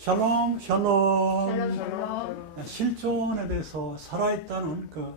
샬롬, 샬롬. 샬롬, 샬롬. 실존에 대해서 살아있다는 그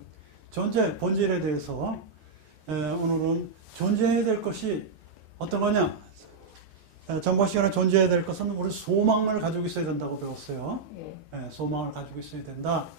존재, 본질에 대해서 오늘은 존재해야 될 것이 어떤 거냐? 전번 시간에 존재해야 될 것은 우리 소망을 가지고 있어야 된다고 배웠어요. 예. 소망을 가지고 있어야 된다.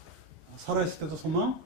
살아있을 때도 소망,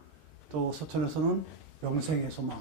또 서천에서는 영생의 소망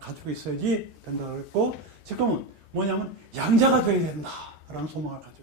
가지고 있어야지 된다고 했고, 지금은 뭐냐면 양자가 되어야 된다라는 소망을 가지고,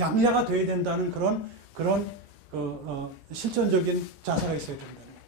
양자가 되어야 된다는 그런 실존적인 자세가 있어야 된다는 거예요.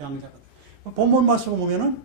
양자가. 본문 말씀을 보면은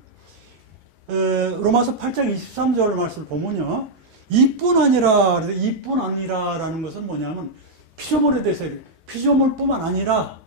로마서 8장 23절 말씀을 보면요, 이뿐 아니라라는 것은 뭐냐면 피조물에 대해서, 피조물뿐만 아니라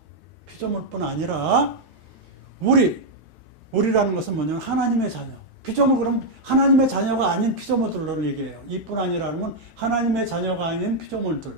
우리라는 것은 뭐냐면 하나님의 자녀. 피조물, 그럼 하나님의 자녀가 아닌 피조물들을 얘기해요. 이뿐 아니라는 건 하나님의 자녀가 아닌 피조물들,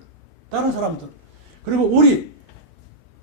다른 사람들. 그리고 우리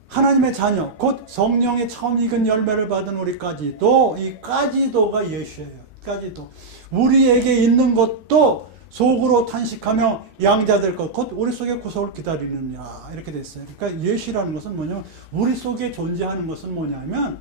하나님의 자녀, 곧 성령의 처음 익은 열매를 받은 우리까지도, 이 까지도가 예수예요. 까지도. 우리에게 있는 것도 속으로 탄식하며 양자될 것, 곧 우리 속에 구속을 기다리느냐, 이렇게 됐어요. 그러니까 예시라는 것은 뭐냐면, 우리 속에 존재하는 것은 뭐냐면,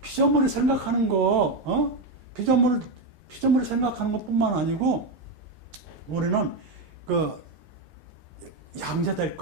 피조물이 생각하는 거, 피조물이 생각하는 것 뿐만 아니고, 우리는 양자될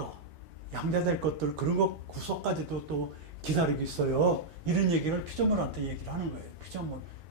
것들, 그런 것 구속까지도 또 기다리고 있어요. 이런 얘기를 피조물한테 얘기를 하는 거예요.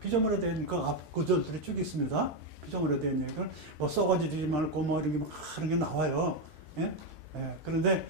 피조물에 대한 그 앞 구절들이 쭉 있습니다. 피조물에 대한 얘기를 썩어지지 말고 이런 게 나와요. 예? 예. 그런데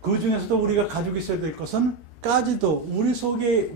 그 중에서도 우리가 가지고 있어야 될 것은 까지도 우리 속에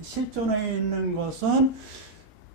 실존해 있는 것은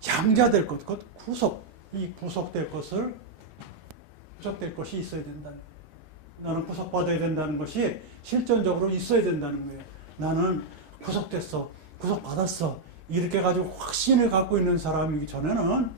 양자될 것, 곧 구속될 것이 있어야 된다. 나는 구속받아야 된다는 것이 실존적으로 있어야 된다는 거예요. 나는 구속됐어, 구속받았어, 이렇게 가지고 확신을 갖고 있는 사람이기 전에는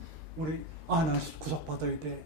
나는 구속받아야 돼.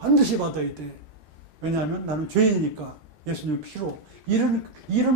반드시 받아야 돼. 왜냐하면 나는 죄인이니까 예수님 피로. 이런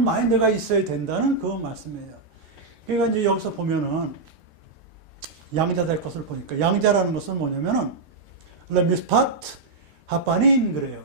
마인드가 있어야 된다는 그 말씀이에요. 그러니까 이제 여기서 보면은 양자 될 것을 보니까, 양자라는 것은 뭐냐면은 미스팟 하빠님 그래요.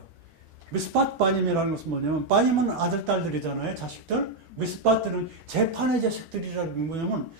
미스팟 바님이라는 것은 뭐냐면, 바님은 아들, 딸들이잖아요, 자식들. 미스팟들은 재판의 자식들이라는 게 뭐냐면,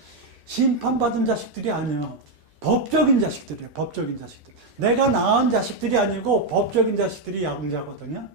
심판받은 자식들이 아니에요. 법적인 자식들이에요, 법적인 자식들. 내가 낳은 자식들이 아니고, 법적인 자식들이 양자거든요.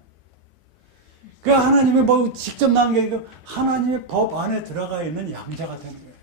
그 하나님의 직접 낳은 게 아니고, 하나님의 법 안에 들어가 있는 양자가 되는 거예요.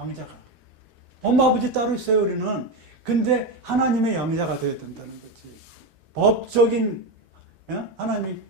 양자가. 엄마, 아버지 따로 있어요, 우리는. 근데 하나님의 양자가 되어야 된다는 거지. 법적인, 하나님이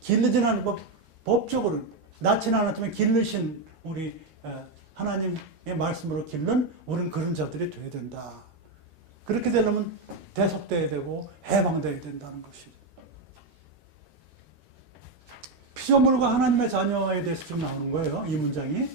기르진 않은 법적으로 낳지는 않았지만 기르신 우리 하나님의 말씀으로 기른 우리는 그런 자들이 돼야 된다. 그렇게 되려면 대속돼야 되고 해방돼야 된다는 것이죠. 피조물과 하나님의 자녀에 대해서 좀 나오는 거예요, 이 문장이.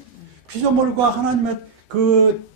피조물과 하나님의 그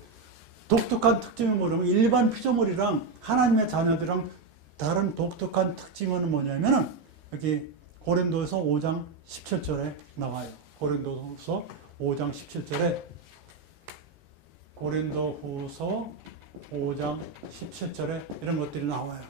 독특한 특징이 뭐냐면, 일반 피조물이랑 하나님의 자녀들이랑 다른 독특한 특징은 뭐냐면은, 여기 고린도서 5장 17절에 나와요. 고린도서 5장 17절에, 고린도후서 5장 17절에 이런 것들이 나와요.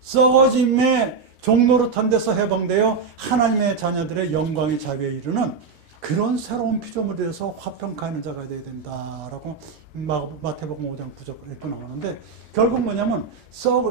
썩어짐의 종노릇한 데서 해방되어 하나님의 자녀들의 영광의 자비에 이르는 그런 새로운 피조물에 대해서 화평케 하는 자가 되어야 된다라고 마태복음 5장 9절에 나오는데, 결국 뭐냐면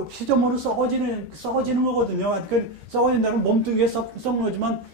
피조물은 썩어지는 거거든요. 그러니까 썩어진다는 몸뚱이에 썩는 거지만,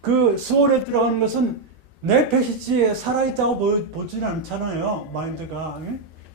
그 수월에 들어가는 것은 내 패시지에 살아있다고 보지는 않잖아요, 마인드가.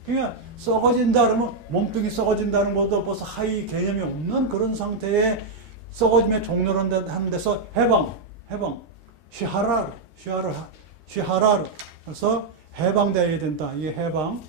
그러니까 썩어진다 그러면 몸뚱이 썩어진다는 것도 벌써 하이 개념이 없는 그런 상태에 썩어짐에 종료하는 데서 해방, 쉬하라르. 그래서 해방되어야 된다. 이 해방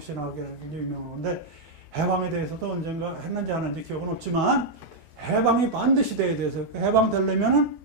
신학이 유명한데, 해방에 대해서도 언젠가 했는지 안 했는지 기억은 없지만, 해방이 반드시 돼야 돼서, 해방되려면은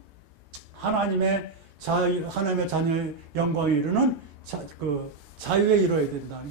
하나님의 자녀의 영광에 이르는 자유에 이뤄야 된다.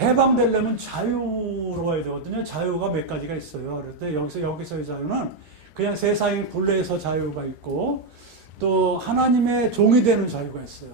해방되려면 자유로워야 되거든요. 자유가 몇 가지가 있어요. 그래서 여기서의 자유는 그냥 세상의 굴레에서 자유가 있고, 또 하나님의 종이 되는 자유가 있어요.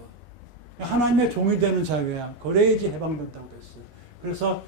하나님의 종이 되는 자유야. 그래야지 해방된다고 됐어요. 그래서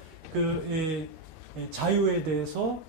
자유에 대해서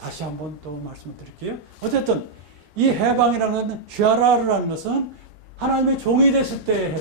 다시 한번 또 말씀을 드릴게요. 어쨌든 이 해방이라는 것은 슈아라라는 것은 하나님의 종이 됐을 때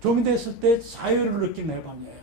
종이 됐을 때 자유를 느끼는 해방이에요.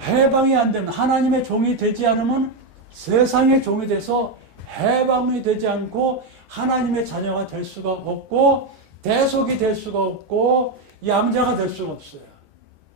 해방이 안 되면 하나님의 종이 되지 않으면 세상의 종이 돼서 해방이 되지 않고 하나님의 자녀가 될 수가 없고 대속이 될 수가 없고 양자가 될 수가 없어요.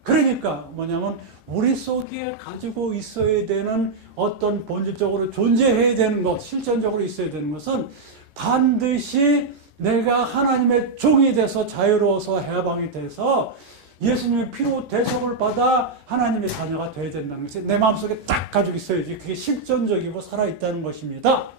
그러니까 뭐냐면 우리 속에 가지고 있어야 되는 어떤 본질적으로 존재해야 되는 것, 실천적으로 있어야 되는 것은 반드시 내가 하나님의 종이 돼서 자유로워서 해방이 돼서 예수님의 피로 대속을 받아 하나님의 자녀가 되어야 된다는 것이 내 마음속에 딱 가지고 있어야지 그게 실존적이고 살아있다는 것입니다.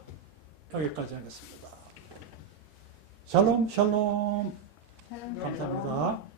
여기까지 하겠습니다. 샬롬 샬롬. 감사합니다.